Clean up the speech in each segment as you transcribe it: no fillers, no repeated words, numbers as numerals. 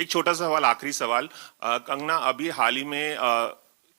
एक छोटा सा सवाल, आखिरी सवाल। कंगना, अभी हाल ही में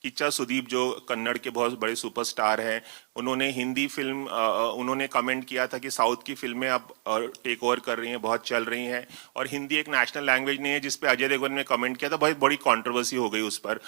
किच्चा सुदीप जो कन्नड़ के बहुत बड़े सुपरस्टार हैं, उन्होंने हिंदी फिल्म उन्होंने कमेंट किया था कि साउथ की फिल्में अब टेक ओवर कर रही हैं, बहुत चल रही हैं, और हिंदी एक नेशनल लैंग्वेज नहीं है, जिस पे अजय देवगन ने कमेंट किया था, बहुत बड़ी कंट्रोवर्सी हो गई उस पर,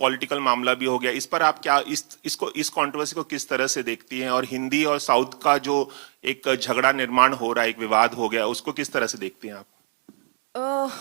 पॉलिटिकल मामला भी हो गया। इस पर आप क्या इस कंट्रोवर्सी को किस तरह से देखती हैं, और हिंदी और साउथ का जो एक झगड़ा निर्माण हो रहा है, एक विवाद हो गया, उसको किस तरह से देखती हैं आप?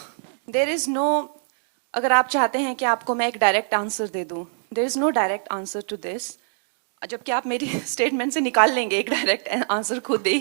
देयर इज नो, अगर आप चाहते हैं कि आपको मैं एक डायरेक्ट आंसर दे दूं, there is no direct answer to this, जबकि आप मेरी स्टेटमेंट से निकाल लेंगे एक डायरेक्ट आंसर खुद ही।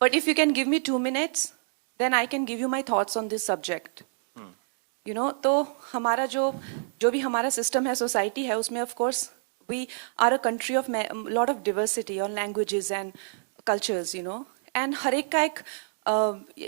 But if you can give me 2 minutes, then I can give you my thoughts on this subject. You know, तो हमारा जो भी हमारा सिस्टम है, सोसाइटी है, उसमें of course we are a country of lot of diversity और languages and cultures, you know, and हर एक का एक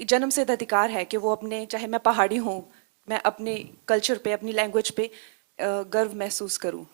जन्म सिद्ध अधिकार है कि वो अपने, चाहे मैं पहाड़ी हूँ, मैं अपने कल्चर पे, अपनी लैंग्वेज पे गर्व महसूस करूँ।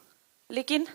लेकिन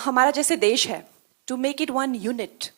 हमारा जैसे देश है, to make it one unit,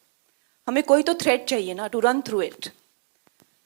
हमें कोई तो थ्रेड चाहिए ना, to run through it,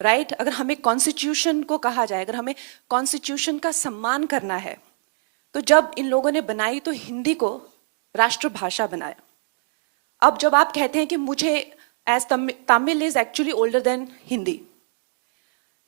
right? अगर हमें कॉन्स्टिट्यूशन को कहा जाए, अगर हमें कॉन्स्टिट्यूशन का सम्मान करना है, तो जब इन लोगों ने बनाई तो हिंदी को राष्ट्रभाषा बनाया। अब जब आप कहते हैं कि मुझे as Tamil is actually older than Hindi,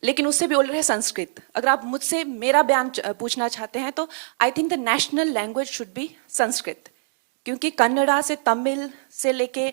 लेकिन उससे भी ओल्डर है संस्कृत। अगर आप मुझसे मेरा बयान पूछना चाहते हैं, तो I think the national language should be Sanskrit, क्योंकि कन्नड़ा से तमिल से लेके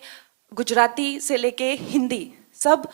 गुजराती से लेके हिंदी सब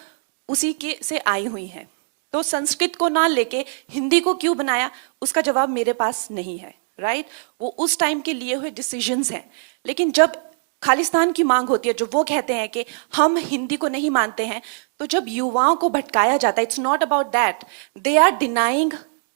उसी के से आई हुई हैं। तो संस्कृत को ना लेके हिंदी को क्यों बनाया, उसका जवाब मेरे पास नहीं है, राइट? वो उस टाइम के लिए हुए डिसीजंस हैं। लेकिन जब खालिस्तान की मांग होती है, जो वो कहते हैं कि हम हिंदी को नहीं मानते हैं, तो जब युवाओं को भटकाया जाता है, it's not about that, they are denying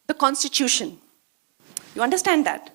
the constitution, you understand that?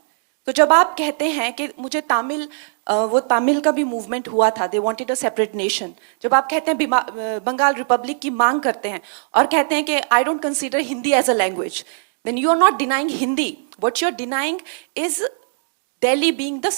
तो जब आप कहते हैं कि मुझे तमिल, वो तमिल का भी मूवमेंट हुआ था, they wanted a separate nation, जब आप कहते हैं बंगाल रिपब्लिक की मांग करते हैं और कहते हैं कि I don't consider Hindi as a language, then you are not denying Hindi, what you are denying is Delhi being the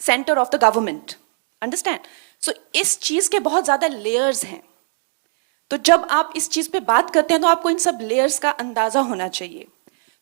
centre of the government, understand? So इस चीज के बहुत ज्यादा लेयर्स हैं। तो जब आप इस चीज पे बात करते हैं, तो आपको इन सब लेयर्स का अंदाजा होना चाहिए।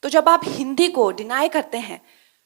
तो जब आप हिंदी को डिनाई करते हैं,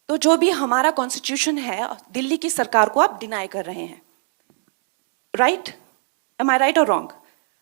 तो जो भी हमारा कॉन्स्टिट्यूशन है, दिल्ली की सरकार को आप डिनाई कर रहे हैं, राइट? एम आई राइट और रॉन्ग?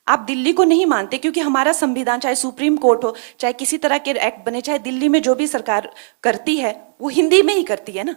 आप दिल्ली को नहीं मानते, क्योंकि हमारा संविधान, चाहे सुप्रीम कोर्ट हो, चाहे किसी तरह के एक्ट बने, चाहे दिल्ली में जो भी सरकार करती है वो हिंदी में ही करती है ना।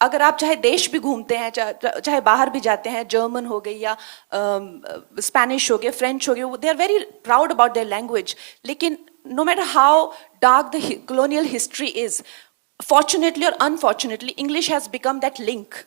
अगर आप चाहे देश भी घूमते हैं, चाहे बाहर भी जाते हैं, जर्मन हो गई या स्पेनिश हो गए, फ्रेंच हो गए, they are very proud about their language. लेकिन no matter how dark the colonial history is, fortunately or unfortunately, English has become that link.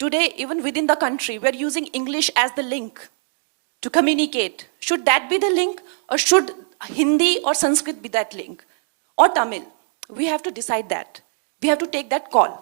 Today, even within the country, we are using English as the link to communicate. Should that be the link, or should Hindi or Sanskrit be that link? Or Tamil? We have to decide that. We have to take that call.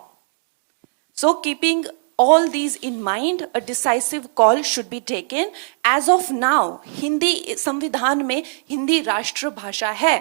So keeping all these in mind, a decisive call should be taken. As of now, Hindi संविधान में हिंदी राष्ट्रभाषा है।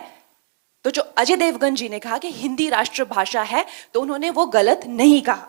तो जो अजय देवगन जी ने कहा कि हिंदी राष्ट्रभाषा है, तो उन्होंने वो गलत नहीं कहा।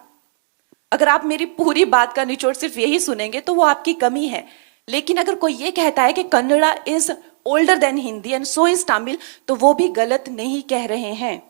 अगर आप मेरी पूरी बात का निचोड़ सिर्फ यही सुनेंगे, तो वो आपकी कमी है। लेकिन अगर कोई ये कहता है कि Kannada is older than Hindi and so is Tamil, तो वो भी गलत नहीं कह रहे हैं।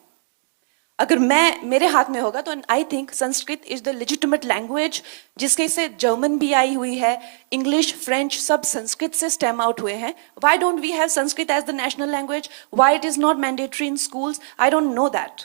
अगर मेरे हाथ में होगा, तो I think Sanskrit is the legitimate language, जिसके से जर्मन भी आई हुई है, इंग्लिश, फ्रेंच, सब संस्कृत से स्टेम आउट हुए हैं। Why don't we have Sanskrit as the national language? Why it is not mandatory in schools? I don't know that,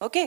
okay?